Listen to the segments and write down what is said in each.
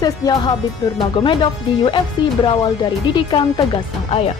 Suksesnya Khabib Nurmagomedov di UFC berawal dari didikan tegas sang ayah.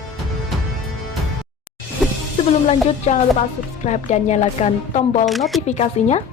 Sebelum lanjut, jangan lupa subscribe dan nyalakan tombol notifikasinya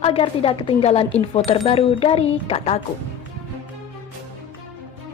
agar tidak ketinggalan info terbaru dari Kataku.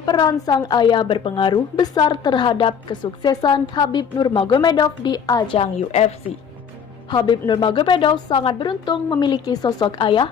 Peran sang ayah berpengaruh besar terhadap kesuksesan Khabib Nurmagomedov di ajang UFC. Khabib Nurmagomedov sangat beruntung memiliki sosok ayah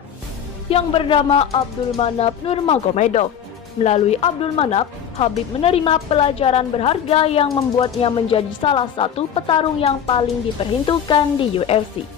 yang bernama Abdulmanap Nurmagomedov. Melalui Abdulmanap, Khabib menerima pelajaran berharga yang membuatnya menjadi salah satu petarung yang paling diperhitungkan di UFC.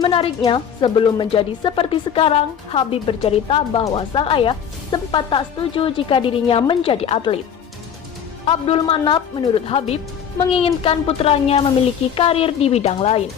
Menariknya, sebelum menjadi seperti sekarang, Khabib bercerita bahwa sang ayah sempat tak setuju jika dirinya menjadi atlet. Abdulmanap, menurut Khabib, menginginkan putranya memiliki karir di bidang lain.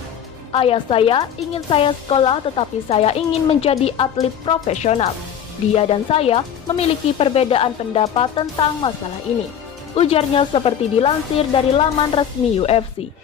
Ayah saya ingin saya sekolah, tetapi saya ingin menjadi atlet profesional. Dia dan saya memiliki perbedaan pendapat tentang masalah ini, ujarnya seperti dilansir dari laman resmi UFC.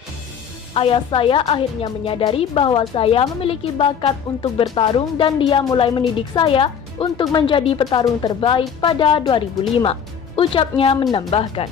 Ayah saya akhirnya menyadari bahwa saya memiliki bakat untuk bertarung dan dia mulai mendidik saya untuk menjadi petarung terbaik pada 2005, ucapnya menambahkan.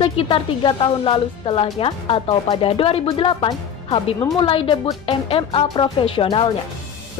Sekitar 3 tahun lalu setelahnya, atau pada 2008, Khabib memulai debut MMA profesionalnya.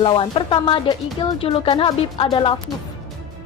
Lawan pertama The Eagle julukan Khabib adalah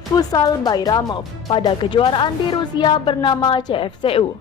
Futsal Bayramov pada kejuaraan di Rusia bernama CFCU.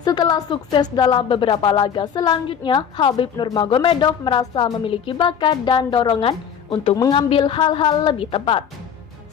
Setelah sukses dalam beberapa laga selanjutnya, Khabib Nurmagomedov merasa memiliki bakat dan dorongan untuk mengambil hal-hal lebih tepat.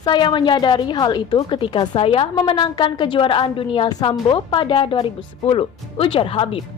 Saya menyadari hal itu ketika saya memenangkan kejuaraan dunia Sambo pada 2010, ujar Khabib.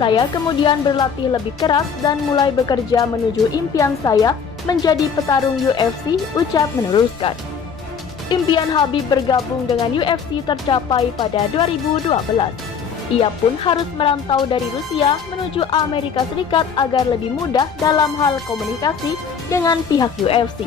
Saya kemudian berlatih lebih keras dan mulai bekerja menuju impian saya menjadi petarung UFC, ucap meneruskan. Impian Khabib bergabung dengan UFC tercapai pada 2012. Ia pun harus merantau dari Rusia menuju Amerika Serikat agar lebih mudah dalam hal komunikasi dengan pihak UFC.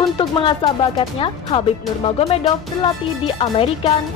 Untuk mengasah bakatnya, Khabib Nurmagomedov berlatih di American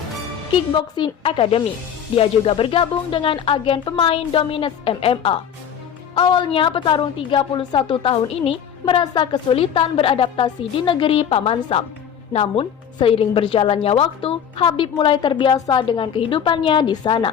Kickboxing Academy. Dia juga bergabung dengan agen pemain Dominance MMA. Awalnya, petarung 31 tahun ini merasa kesulitan beradaptasi di negeri Paman Sam. Namun, seiring berjalannya waktu, Khabib mulai terbiasa dengan kehidupannya di sana.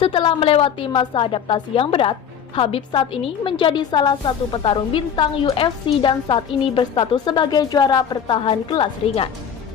Setelah melewati masa adaptasi yang berat, Khabib saat ini menjadi salah satu petarung bintang UFC dan saat ini berstatus sebagai juara pertahan kelas ringan.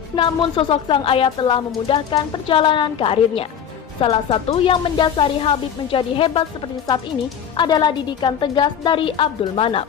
Namun, sosok sang ayah telah memudahkan perjalanan karirnya. Salah satu yang mendasari Khabib menjadi hebat seperti saat ini adalah didikan tegas dari Abdulmanap.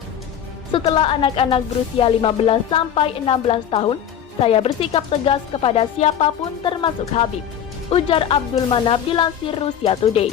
Setelah anak-anak berusia 15 sampai 16 tahun, saya bersikap tegas kepada siapapun termasuk Khabib, ujar Abdulmanap dilansir Russia Today.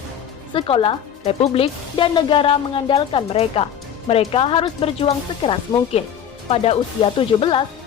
Sekolah, republik, dan negara mengandalkan mereka. Mereka harus berjuang sekeras mungkin. Pada usia 17,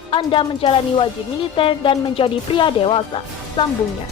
Anda menjalani wajib militer dan menjadi pria dewasa, sambungnya.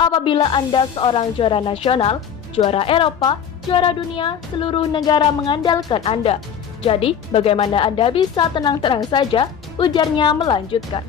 Apabila Anda seorang juara nasional, juara Eropa, juara dunia, seluruh negara mengandalkan Anda. Jadi, bagaimana Anda bisa tenang-tenang saja? Ujarnya melanjutkan.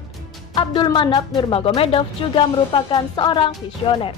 Abdulmanap Nurmagomedov juga merupakan seorang visioner.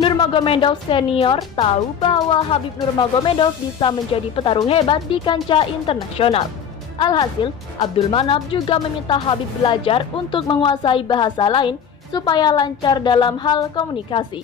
Nurmagomedov senior tahu bahwa Khabib Nurmagomedov bisa menjadi petarung hebat di kancah internasional. Alhasil, Abdulmanap juga meminta Khabib belajar untuk menguasai bahasa lain supaya lancar dalam hal komunikasi.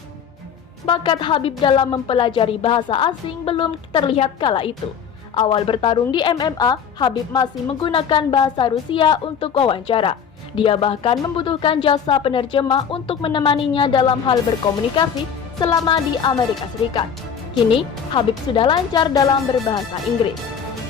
Bakat Khabib dalam mempelajari bahasa asing belum terlihat kala itu. Awal bertarung di MMA, Khabib masih menggunakan bahasa Rusia untuk wawancara. Dia bahkan membutuhkan jasa penerjemah untuk menemaninya dalam hal berkomunikasi selama di Amerika Serikat. Kini, Khabib sudah lancar dalam berbahasa Inggris.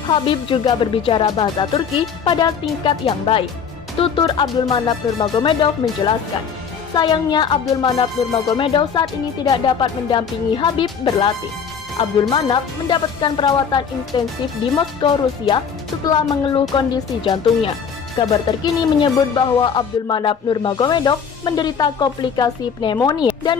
Khabib juga berbicara bahasa Turki pada tingkat yang baik. Tutur Abdulmanap Nurmagomedov menjelaskan. Sayangnya, Abdulmanap Nurmagomedov saat ini tidak dapat mendampingi Khabib berlatih. Abdulmanap mendapatkan perawatan intensif di Moskow, Rusia setelah mengeluh kondisi jantungnya. Kabar terkini menyebut bahwa Abdulmanap Nurmagomedov menderita komplikasi pneumonia dan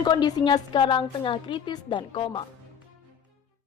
kondisinya sekarang tengah kritis dan koma.